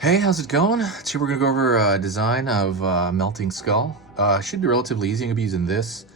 Hey, how's it going? Today we're gonna go over a design of melting skull. Should be relatively easy. I'm gonna be using this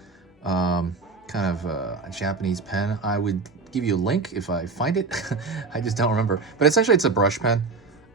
kind of a Japanese pen. I would give you a link if I find it. I just don't remember. But it's a brush pen.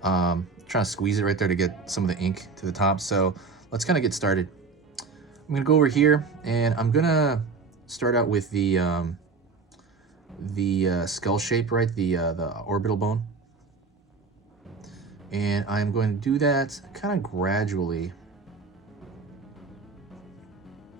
Trying to squeeze it right there to get some of the ink to the top. So let's kind of get started. I'm gonna go over here and I'm gonna start out with the skull shape, right? The orbital bone. And I'm going to do that kind of gradually.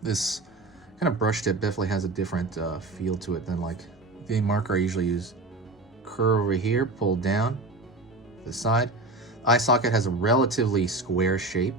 This kind of brush tip definitely has a different feel to it than like the marker I usually use. Curve over here, pull down the side. Eye socket has a relatively square shape.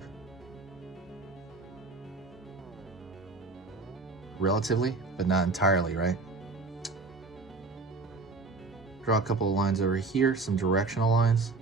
Relatively, but not entirely, right? Draw a couple of lines over here, some directional lines.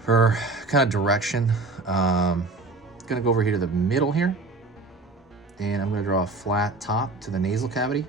For kind of direction, gonna go over here to the middle here. And I'm gonna draw a flat top to the nasal cavity.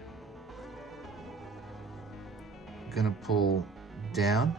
Gonna pull down.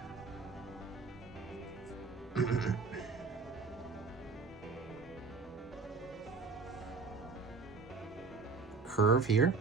Curve here.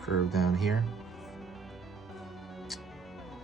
Curve down here.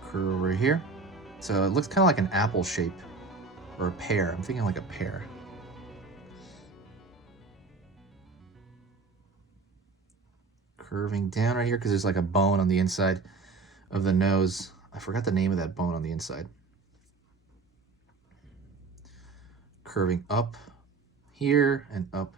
Curve over here. So it looks kind of like an apple shape or a pear. I'm thinking like a pear. Curving down right here because there's like a bone on the inside of the nose. I forgot the name of that bone on the inside. Curving up here and up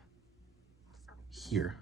here.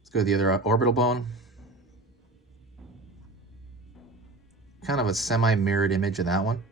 Let's go to the other orbital bone. Kind of a semi-mirrored image of that one.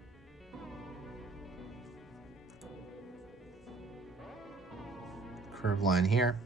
Curve line here.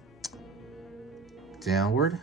Downward,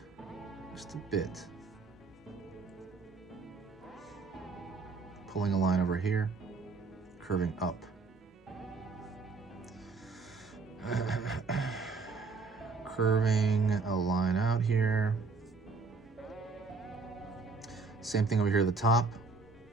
just a bit. Pulling a line over here. Curving up. Curving a line out here. Same thing over here at the top.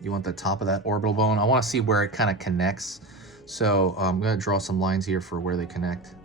You want the top of that orbital bone. I want to see where it kind of connects. So I'm going to draw some lines here for where they connect.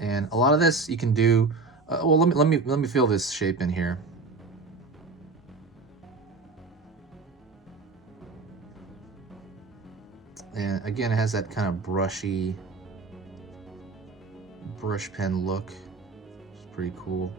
And a lot of this you can do. Well, let me fill this shape in here. And again, it has that kind of brushy brush pen look. It's pretty cool.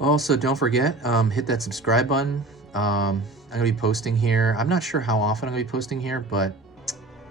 Also, don't forget, hit that subscribe button. I'm gonna be posting here. I'm not sure how often I'm gonna be posting here, but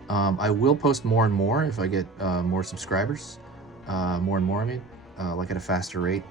I will post more and more if I get more subscribers. More and more, I mean, like at a faster rate.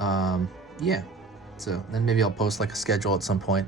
Yeah, so then maybe I'll post like a schedule at some point.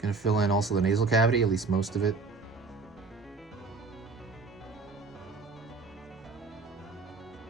Gonna fill in also the nasal cavity, at least most of it.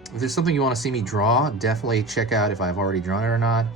If there's something you want to see me draw, definitely check out if I've already drawn it or not,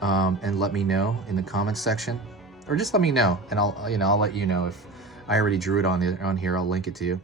and let me know in the comments section, or just let me know, and I'll let you know if I already drew it on here. I'll link it to you.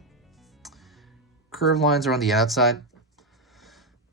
Curve lines are on the outside.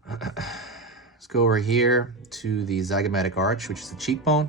Let's go over here to the zygomatic arch, which is the cheekbone,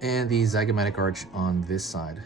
and the zygomatic arch on this side.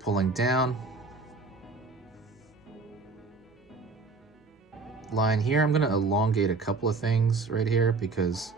Pulling down. Line here. I'm going to elongate a couple of things right here because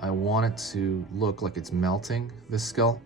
I want it to look like it's melting this skull.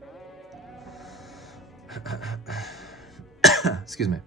Excuse me.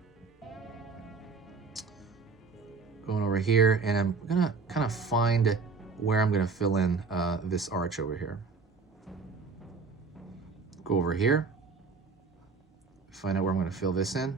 Going over here, and I'm going to kind of find where I'm going to fill in this arch over here. Go over here. Find out where I'm going to fill this in.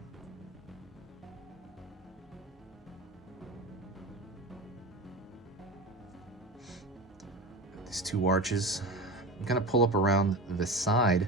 these two arches. I'm gonna pull up around the side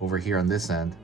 over here on this end,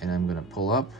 and I'm gonna pull up.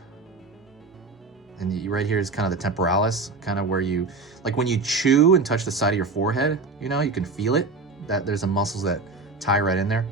And right here is kind of the temporalis, kind of where you, like when you chew and touch the side of your forehead, you know, you can feel it. That there's some muscles that tie right in there.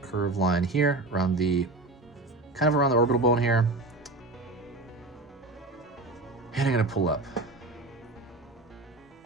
Curve line here around the, kind of around the orbital bone here. And I'm gonna pull up.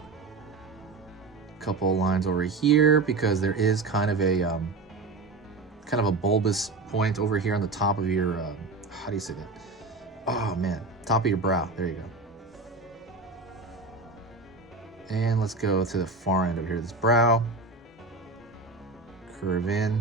A couple lines over here because there is kind of a bulbous point over here on the top of your, how do you say that? Oh man, top of your brow. There you go. And let's go to the far end over here. This brow. Curve in.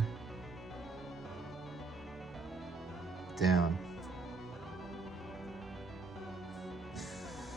Down.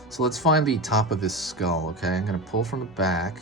So let's find the top of this skull, okay? I'm gonna pull from the back.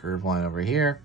Curve line over here.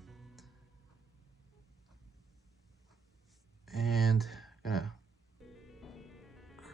And gonna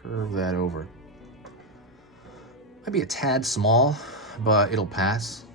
curve that over. Might be a tad small, but it'll pass.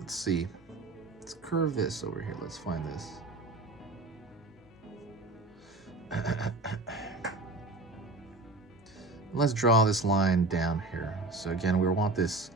Let's see. Let's curve this over here. Let's find this. Let's draw this line down here. So again, we want this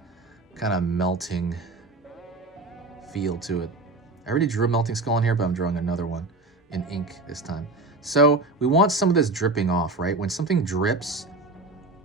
kind of melting feel to it. I already drew a melting skull in here, but I'm drawing another one in ink this time. So we want some of this dripping off, right? When something drips,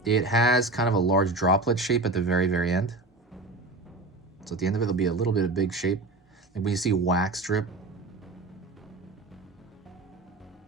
it has kind of a large droplet shape at the very, very end. So at the end of it, there'll be a little bit of big shape. Like when you see wax drip.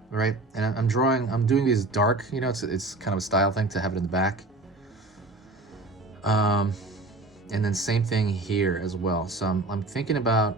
Right? And I'm doing these dark, you know, it's kind of a style thing to have it in the back. And then same thing here as well. So I'm thinking about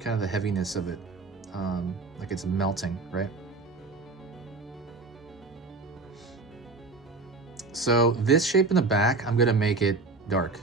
kind of the heaviness of it, like it's melting, right? So this shape in the back, I'm gonna make it dark,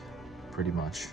pretty much.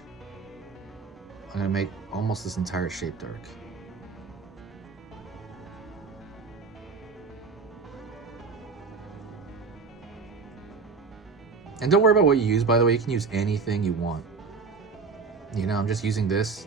I'm gonna make almost this entire shape dark. And don't worry about what you use, by the way. You can use anything you want. You know, I'm just using this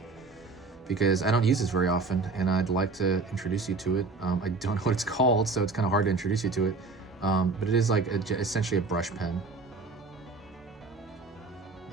because I don't use this very often, and I'd like to introduce you to it. I don't know what it's called, so it's kind of hard to introduce you to it. But it is like essentially a brush pen.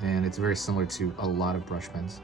And it's very similar to a lot of brush pens.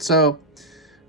So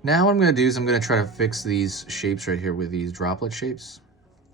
now what I'm going to do is I'm going to try to fix these shapes right here with these droplet shapes.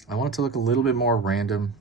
I want it to look a little bit more random.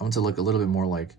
I want it to look a little bit more like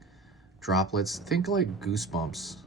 droplets. Think like Goosebumps.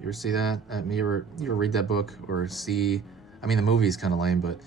You ever see that? You ever read that book or see? I mean, the movie's kind of lame, but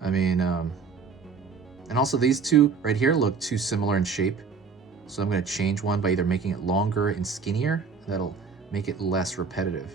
I mean, and also these two right here look too similar in shape. So I'm going to change one by either making it longer and skinnier. That'll make it less repetitive.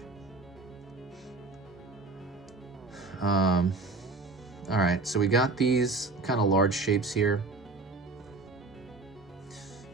All right, so we got these kind of large shapes here.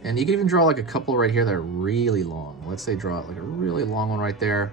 And you can even draw like a couple right here that are really long. Let's say draw like a really long one right there.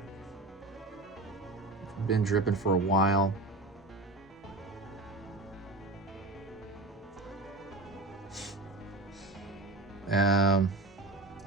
Been dripping for a while.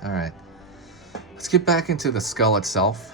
All right, let's get back into the skull itself.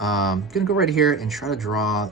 I'm gonna go right here and try to draw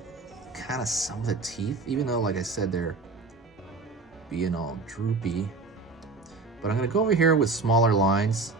kind of some of the teeth, even though, like I said, they're being all droopy. But I'm gonna go over here with smaller lines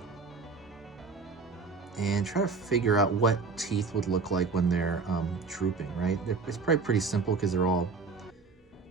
and try to figure out what teeth would look like when they're drooping, right? It's probably pretty simple because they're all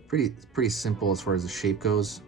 pretty simple as far as the shape goes.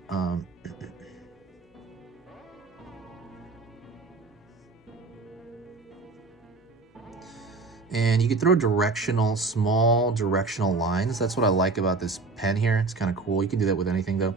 And you can throw directional, small directional lines. That's what I like about this pen here. It's kind of cool. You can do that with anything though.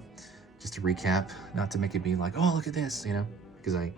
Just to recap, not to make it be like, oh, look at this, you know, because I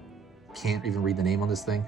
can't even read the name on this thing.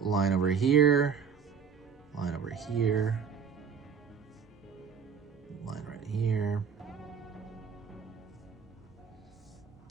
Line over here, line over here, line right here.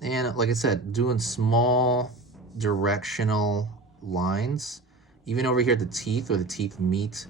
And like I said, doing small directional lines, even over here at the teeth, where the teeth meet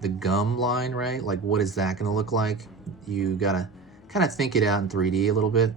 the gum line, right? Like, what is that gonna look like? You gotta kind of think it out in 3D a little bit.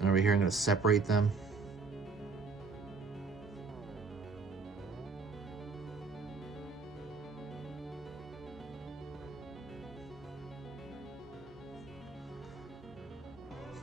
And over here, I'm gonna separate them.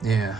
Yeah,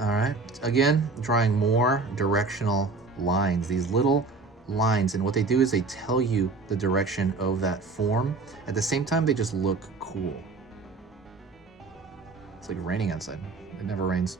all right. Again, drawing more directional lines, these little lines, and what they do is they tell you the direction of that form. At the same time, they just look cool. It's like raining outside. It never rains.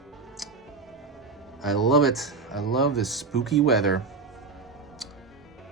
I love it. I love this spooky weather.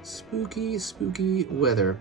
Spooky, spooky weather.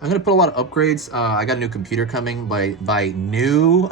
I'm gonna put a lot of upgrades. I got a new computer coming. By new,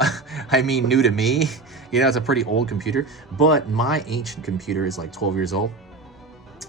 I mean new to me. You know, it's a pretty old computer, but my ancient computer is like 12 years old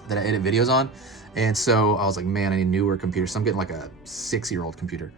that I edit videos on. And so I was like, man, I need a newer computer. So I'm getting like a 6-year-old computer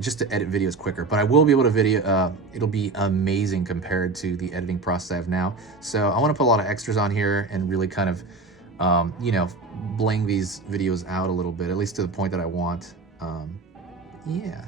just to edit videos quicker. But I will be able to video, it'll be amazing compared to the editing process I have now. So I wanna put a lot of extras on here and really kind of, you know, bling these videos out a little bit, at least to the point that I want. Yeah,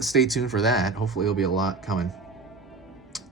stay tuned for that. Hopefully there'll be a lot coming.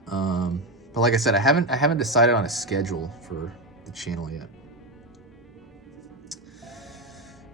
But like I said, I haven't decided on a schedule for the channel yet.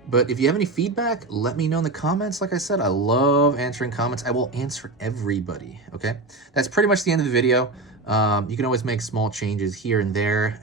But if you have any feedback, let me know in the comments. Like I said, I love answering comments. I will answer everybody, okay? That's pretty much the end of the video. You can always make small changes here and there,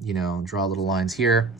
you know, draw little lines here.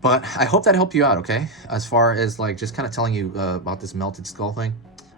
But I hope that helped you out, okay? As far as like just kind of telling you about this melted skull thing.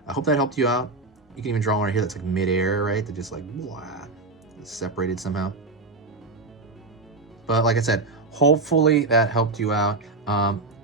I hope that helped you out. You can even draw one right here that's like mid-air, right? That just like, blah, separated somehow. But like I said, hopefully that helped you out.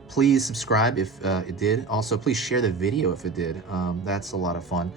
Please subscribe if it did. Also, please share the video if it did. That's a lot of fun.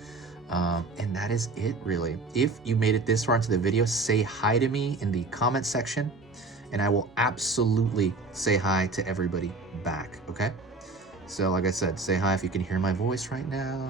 And that is it, really. If you made it this far into the video, say hi to me in the comment section, and I will absolutely say hi to everybody back, okay? So like I said, say hi if you can hear my voice right now.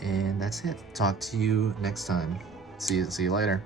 And that's it. Talk to you next time. See you later.